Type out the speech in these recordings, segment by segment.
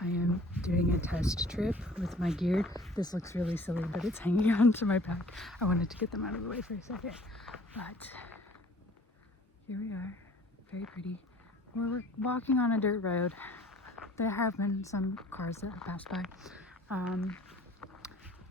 I am doing a test trip with my gear. This looks really silly, but it's hanging onto my back. I wanted to get them out of the way for a second, but here we are. Very pretty. We're walking on a dirt road. There have been some cars that have passed by.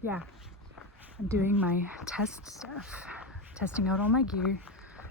Yeah, I'm doing my test stuff, testing out all my gear.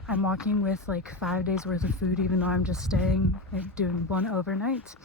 I'm walking with like 5 days worth of food, even though I'm just staying and doing one overnight.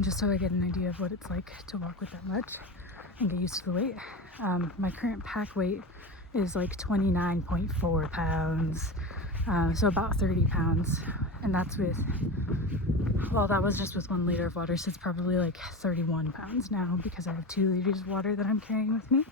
Just so I get an idea of what it's like to walk with that much and get used to the weight. My current pack weight is like 29.4 pounds, so about 30 pounds. And that's with, well, that was just with 1 liter of water, so it's probably like 31 pounds now because I have 2 liters of water that I'm carrying with me,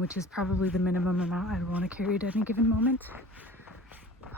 which is probably the minimum amount I would want to carry at any given moment.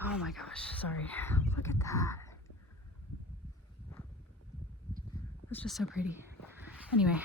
Oh my gosh, sorry. Look at that. It's just so pretty. Anyway,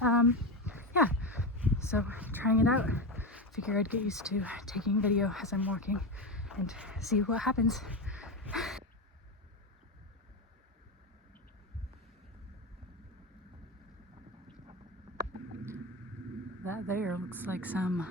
yeah, so trying it out. Figure I'd get used to taking video as I'm walking and see what happens. That there looks like some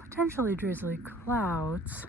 potentially drizzly clouds,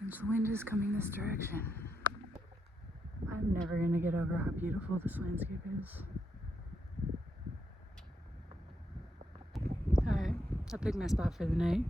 and the wind is coming this direction. I'm never gonna get over how beautiful this landscape is. Alright, I picked my spot for the night.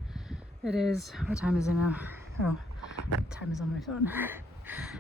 It is, what time is it now? Oh, time is on my phone.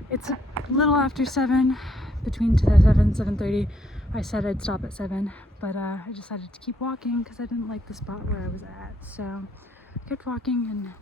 It's a little after 7, between 7 and 7:30. I said I'd stop at 7, but I decided to keep walking because I didn't like the spot where I was at. So I kept walking, and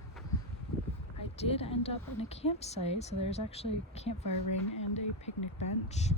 I did end up in a campsite. So there's actually a campfire ring and a picnic bench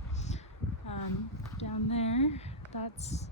down there. That's,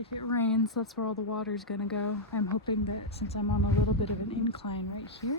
if it rains, that's where all the water's gonna go. I'm hoping that since I'm on a little bit of an incline right here,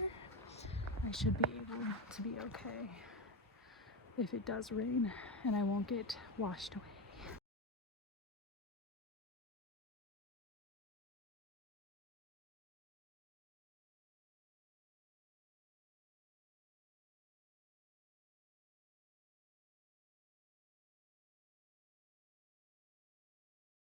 I should be able to be okay if it does rain and I won't get washed away.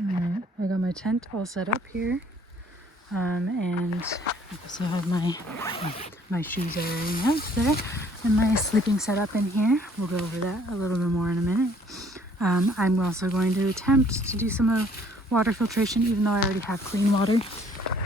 Alright, I got my tent all set up here, and I also have my shoes are already out there, and my sleeping setup in here. We'll go over that a little bit more in a minute. I'm also going to attempt to do some water filtration, even though I already have clean water,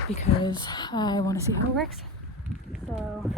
because I want to see how it works. So,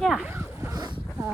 yeah.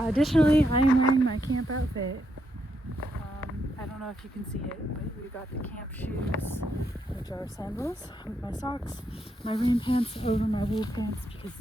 Additionally, I am wearing my camp outfit. I don't know if you can see it, but we got the camp shoes, which are sandals, with my socks, my rain pants over my wool pants because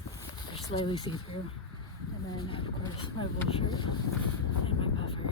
they're slightly see-through, and then of course my wool shirt and my puffer.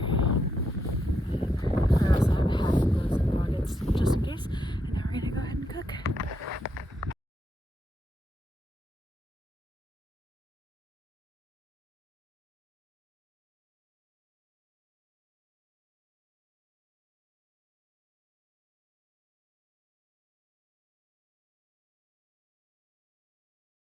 And I also have a hat, gloves, and pockets just in case. And now we're gonna go ahead and cook.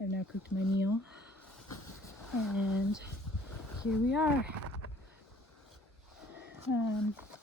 I've now cooked my meal, and here we are.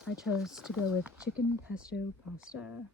I chose to go with chicken pesto pasta.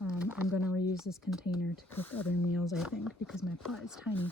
I'm going to reuse this container to cook other meals, I think, because my pot is tiny.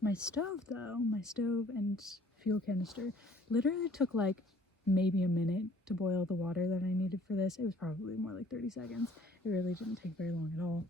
My stove, though, my stove and fuel canister literally took like maybe a minute to boil the water that I needed for this. It was probably more like 30 seconds. It really didn't take very long at all.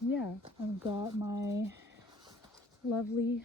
Yeah, I've got my lovely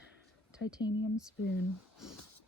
titanium spoon.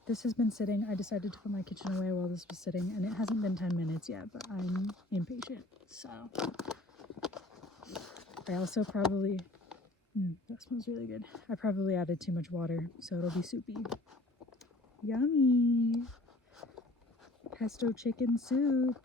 This has been sitting. I decided to put my kitchen away while this was sitting, and it hasn't been 10 minutes yet, but I'm impatient. So I also probably, that smells really good. I probably added too much water, so it'll be soupy. Yummy. pesto chicken soup.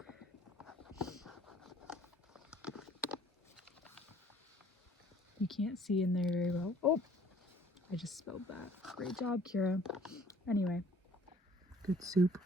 You can't see in there very well. Oh, I just spilled that. Great job, Kira. Anyway, good soup.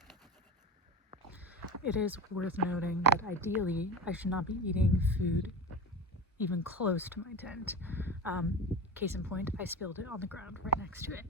It is worth noting that ideally I should not be eating food even close to my tent. Case in point, I spilled it on the ground right next to it.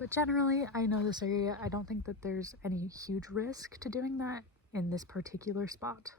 But generally, I know this area. I don't think that there's any huge risk to doing that in this particular spot.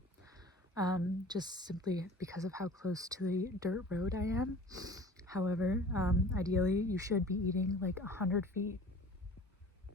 Just simply because of how close to the dirt road I am. However, ideally you should be eating like 100 feet,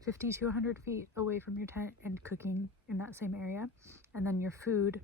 50 to 100 feet away from your tent and cooking in that same area. And then your food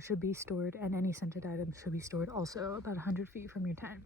should be stored, and any scented items should be stored also about 100 feet from your tent.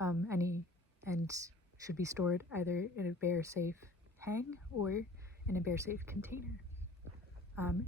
And should be stored either in a bear safe hang or in a bear safe container.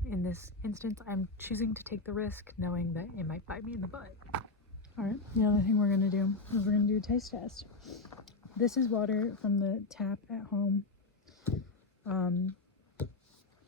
In this instance, I'm choosing to take the risk knowing that it might bite me in the butt. Alright, the other thing we're going to do is we're going to do a taste test. This is water from the tap at home.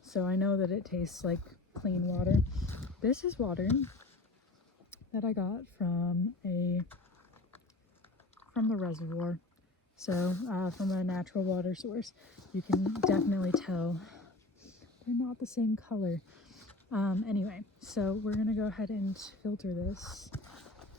So I know that it tastes like clean water. This is water that I got from the reservoir. So from a natural water source. You can definitely tell they're not the same color. Anyway, so we're gonna go ahead and filter this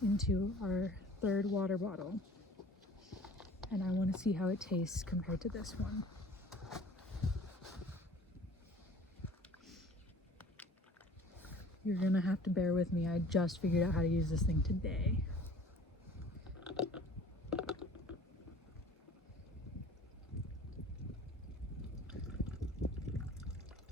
into our third water bottle. And I want to see how it tastes compared to this one. You're gonna have to bear with me. I just figured out how to use this thing today.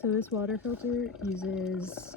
So this water filter uses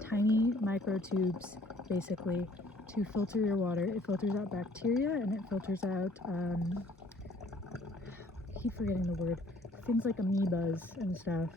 tiny micro tubes basically to filter your water. It filters out bacteria and it filters out, I keep forgetting the word, things like amoebas and stuff,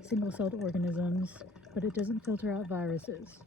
single-celled organisms, but it doesn't filter out viruses.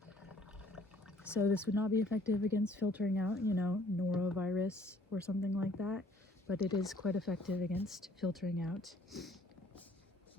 So this would not be effective against filtering out, norovirus or something like that, but it is quite effective against filtering out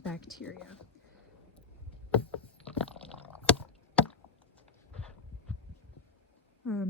bacteria.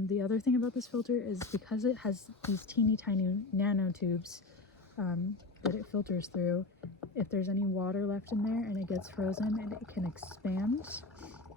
The other thing about this filter is because it has these teeny tiny nanotubes that it filters through, if there's any water left in there and it gets frozen, and it can expand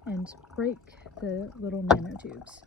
and break the little nanotubes,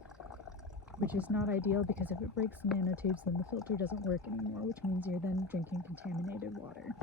which is not ideal because if it breaks the nanotubes, then the filter doesn't work anymore, which means you're then drinking contaminated water.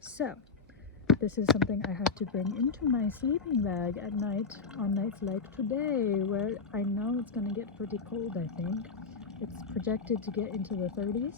So this is something I have to bring into my sleeping bag at night on nights like today, where I know it's going to get pretty cold, I think. It's projected to get into the 30s,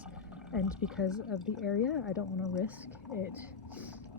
and because of the area, I don't want to risk it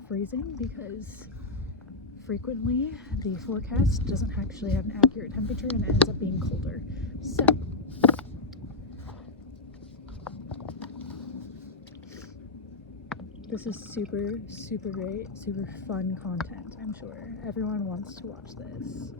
freezing because frequently the forecast doesn't actually have an accurate temperature and it ends up being colder. So this is super, super great, super fun content, I'm sure. Everyone wants to watch this.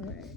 Alright.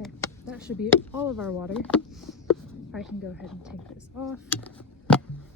Okay, that should be all of our water. I can go ahead and take this off.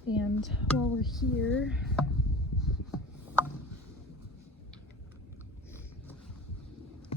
And while we're here,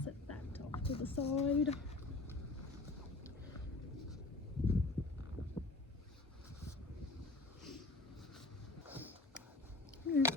set that off to the side.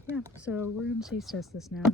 Yeah, so we're going to taste test this now.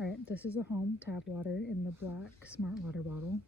Alright, this is a home tap water in the black smart water bottle.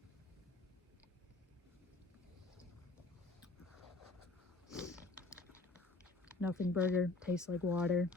Nothing burger, tastes like water.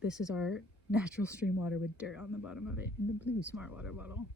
This is our natural stream water with dirt on the bottom of it in the blue smart water bottle.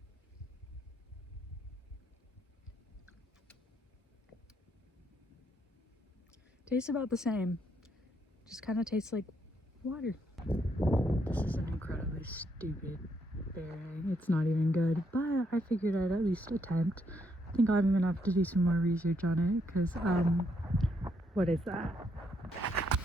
Tastes about the same. Just kind of tastes like water. This is an incredibly stupid bearing. It's not even good, but I figured I'd at least attempt think I'm gonna have to do some more research on it because, what is that?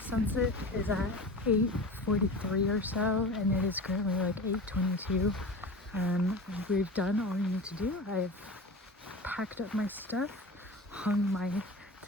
Sunset is at 8:43 or so, and it is currently like 8:22. We've done all we need to do. I've packed up my stuff, hung my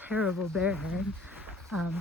terrible bear head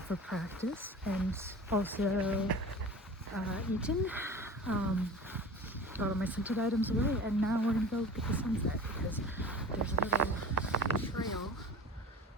for practice, and also eaten. Got all my scented items away, and now we're gonna go look at the sunset because there's a little trail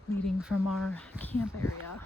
leading from our camp area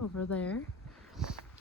over there,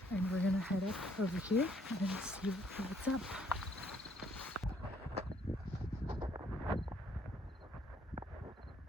and we're gonna head up over here and see what's up.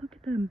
Look at them.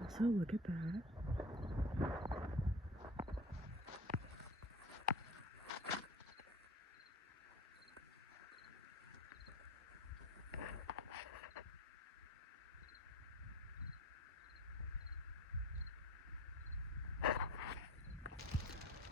Also, look at that.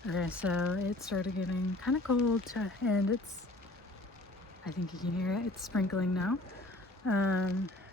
Okay, so it started getting kind of cold and I think you can hear it, it's sprinkling now.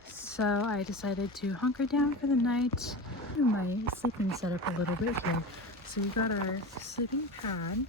So I decided to hunker down for the night. Do my sleeping setup a little bit here. So we got our sleeping pad,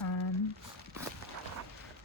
and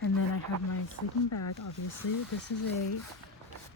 then I have my sleeping bag, obviously. This is a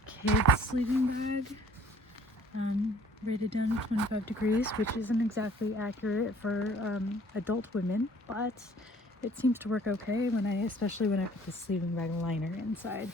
kid's sleeping bag, rated down to 25 degrees, which isn't exactly accurate for adult women, but it seems to work okay especially when I put the sleeping bag liner inside.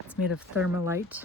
It's made of thermalite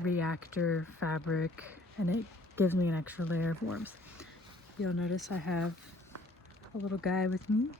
reactor fabric, and it gives me an extra layer of warmth. You'll notice I have a little guy with me,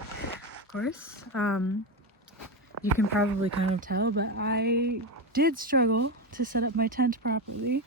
of course. You can probably kind of tell, but I did struggle to set up my tent properly,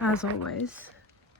as always.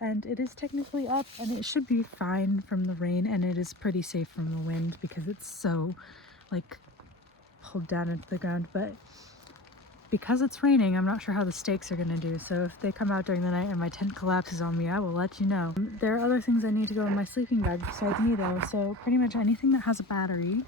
And it is technically up, and it should be fine from the rain, and it is pretty safe from the wind because it's so, like, pulled down into the ground. But because it's raining, I'm not sure how the stakes are going to do. So if they come out during the night and my tent collapses on me, I will let you know. There are other things I need to go in my sleeping bag besides me, though. So pretty much anything that has a battery,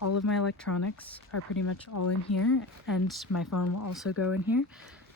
all of my electronics are pretty much all in here, and my phone will also go in here.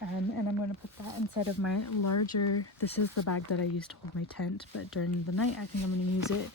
And I'm going to put that inside of my larger, this is the bag that I use to hold my tent, but during the night I think I'm going to use it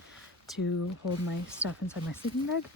to hold my stuff inside my sleeping bag.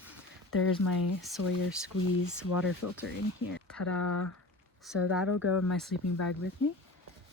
There's my Sawyer Squeeze water filter in here. Ta-da! So that'll go in my sleeping bag with me.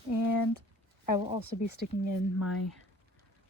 And I will also be sticking in my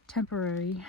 temporary,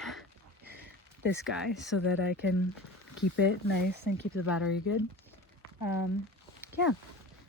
this guy, so that I can keep it nice and keep the battery good. Yeah.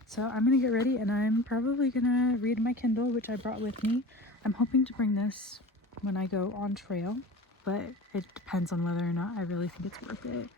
So I'm gonna get ready, and I'm probably gonna read my Kindle, which I brought with me. I'm hoping to bring this when I go on trail, but it depends on whether or not I really think it's worth it.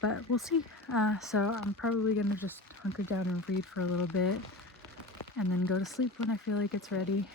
But we'll see. So I'm probably gonna just hunker down and read for a little bit, and then go to sleep when I feel like it's ready.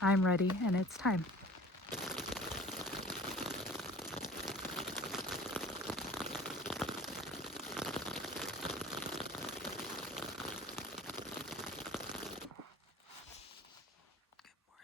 I'm ready, and it's time.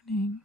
Morning.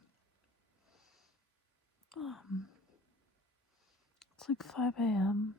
It's like 5 a.m.,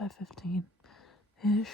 5:15-ish.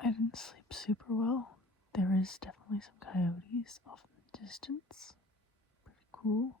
I didn't sleep super well. There is definitely some coyotes off in the distance. Pretty cool.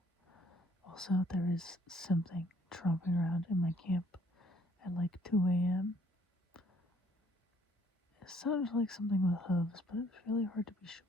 Also, there is something tromping around in my camp at like 2 a.m. It sounded like something with hooves, but it was really hard to be sure.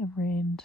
It rained,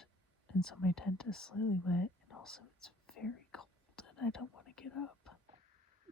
and so my tent is slightly wet, and also it's very cold, and I don't want to get up.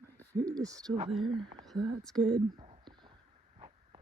My food is still there, so that's good.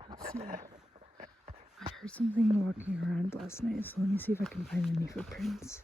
Let's see. I heard something walking around last night, so let me see if I can find any footprints.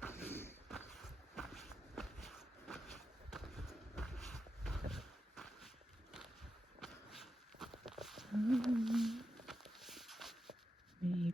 Maybe.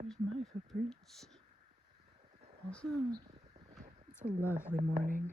There's my footprints. Also, it's a lovely morning.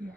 Yeah.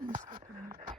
Let's go back.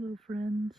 Hello, friends.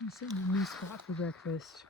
I'm sitting in a new spot for breakfast.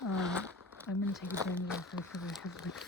I'm gonna take advantage of the fact that I have like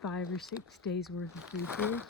5 or 6 days worth of food here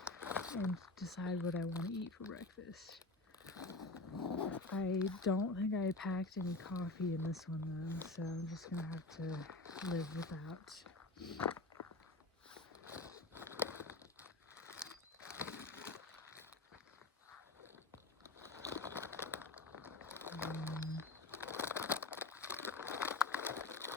and decide what I want to eat for breakfast. I don't think I packed any coffee in this one though, so I'm just gonna have to live without.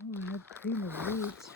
Oh, I have cream of wheat.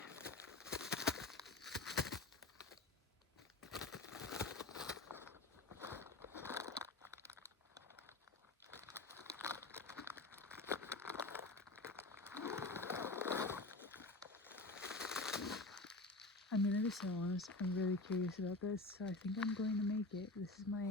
I'm gonna be so honest, I'm really curious about this, so I think I'm going to make it. This is my,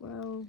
well,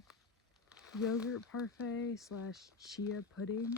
yogurt parfait slash chia pudding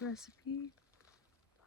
recipe.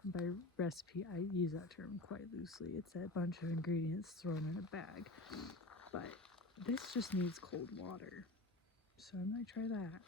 By recipe, I use that term quite loosely. It's a bunch of ingredients thrown in a bag. But this just needs cold water. So I might try that.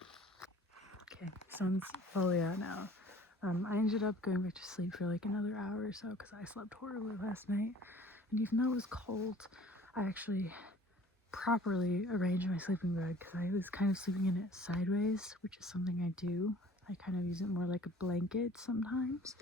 Okay, sun's fully out now. I ended up going back to sleep for like another hour or so because I slept horribly last night. And even though it was cold, I actually properly arranged my sleeping bag because I was kind of sleeping in it sideways, which is something I do. I kind of use it more like a blanket sometimes,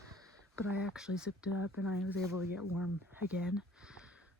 but I actually zipped it up and I was able to get warm again.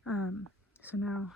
So now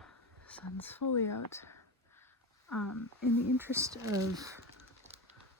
sun's fully out. In the interest of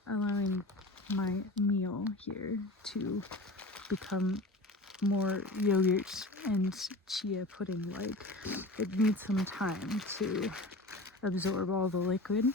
allowing my meal here to become more yogurt and chia pudding like, it needs some time to absorb all the liquid.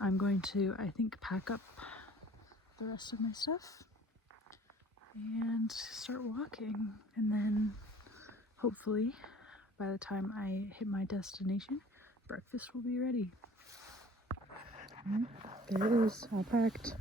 I'm going to, I think, pack up the rest of my stuff and start walking, and then hopefully by the time I hit my destination, breakfast will be ready. There it is, all packed.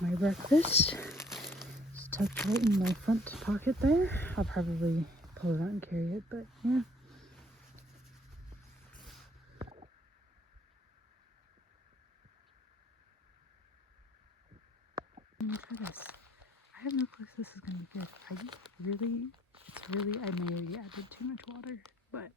My breakfast is tucked right in my front pocket there. I'll probably pull it out and carry it, but yeah. Try this. I have no clue if this is gonna be good. I may have added too much water, but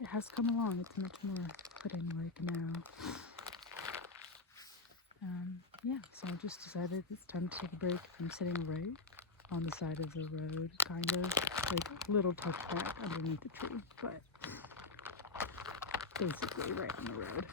it has come along. It's much more pudding-like now. Yeah, so I just decided it's time to take a break. I'm sitting right on the side of the road, kind of, like little tucked back underneath the tree, but basically right on the road.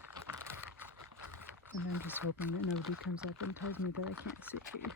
And I'm just hoping that nobody comes up and tells me that I can't sit here.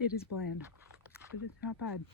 It is bland, but it's not bad.